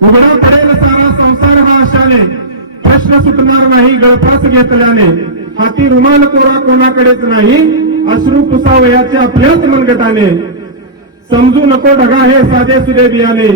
उघडा पडेल सारा संसार हा आशाने, प्रश्न सुटणार नाही गळफास घेतल्याने, हाती रुमाल कोरा कोणाकडेच नाही, अश्रू पुसावयाचे आपल्याच मनगटाने, समजू नको ढगा हे साधे सुधे बियाणे,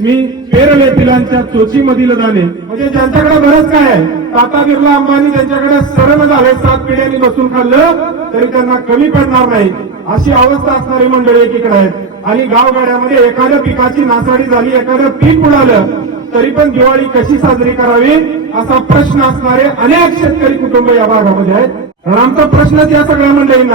मी पेरले पिलांच्या चोचीमधील दाणे. म्हणजे ज्यांच्याकडे बरंच काय आहे, टाटा बिर्ला अंबानी ज्यांच्याकडे सरण झाले 7 पिढ्यांनी बसून खाल्लं तरी त्यांना कमी पडणार नाही, अशी अवस्था असणारी मंडळी एकीकडे आहेत. आणि गावगाड्यामध्ये एखाद्या पिकाची नासाडी झाली, एखादं पीक उडालं तरी पण दिवाळी कशी साजरी करावी असा प्रश्न असणारे अनेक शेतकरी कुटुंब या भागामध्ये आहेत. आणि आमचा प्रश्नच या सगळ्या मंडळींना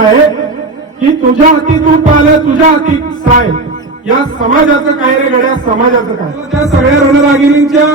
आहे की तुझ्या हाती तूप आलं, तुझ्या हाती साय, या समाजाचं काय रे गड्या, समाजाचं काय. त्या सगळ्या रणरागिणींच्या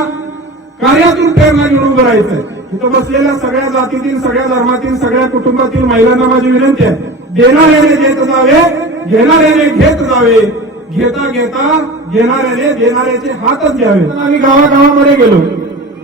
कार्यातून प्रेरणा घेऊन उभं राहायचंय. इथं बसलेल्या सगळ्या जातीतील, सगळ्या धर्मातील, सगळ्या कुटुंबातील महिलांना माझी विनंती आहे, देणाऱ्याने देत जावे, घेणाऱ्याने घेत जावे, घेता घेता घेणाऱ्याने देणाऱ्याचे हातच घ्यावे. आम्ही गावागावामध्ये गेलो,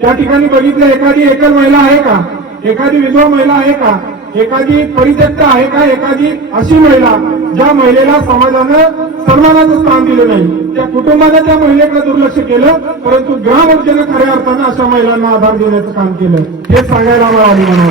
त्या ठिकाणी बघितलं एखादी एकल महिला आहे का, एखादी विधवा महिला आहे का, एखादी परित्यक्त आहे का, एखादी अशी महिला ज्या महिलेला समाजानं सन्मानाचं स्थान दिलं नाही, त्या कुटुंबानं त्या महिलेकडे दुर्लक्ष केलं, परंतु ग्रामऊर्जेनं खऱ्या अर्थानं अशा महिलांना आधार देण्याचं काम केलं. हे सांगायला मला आली म्हणून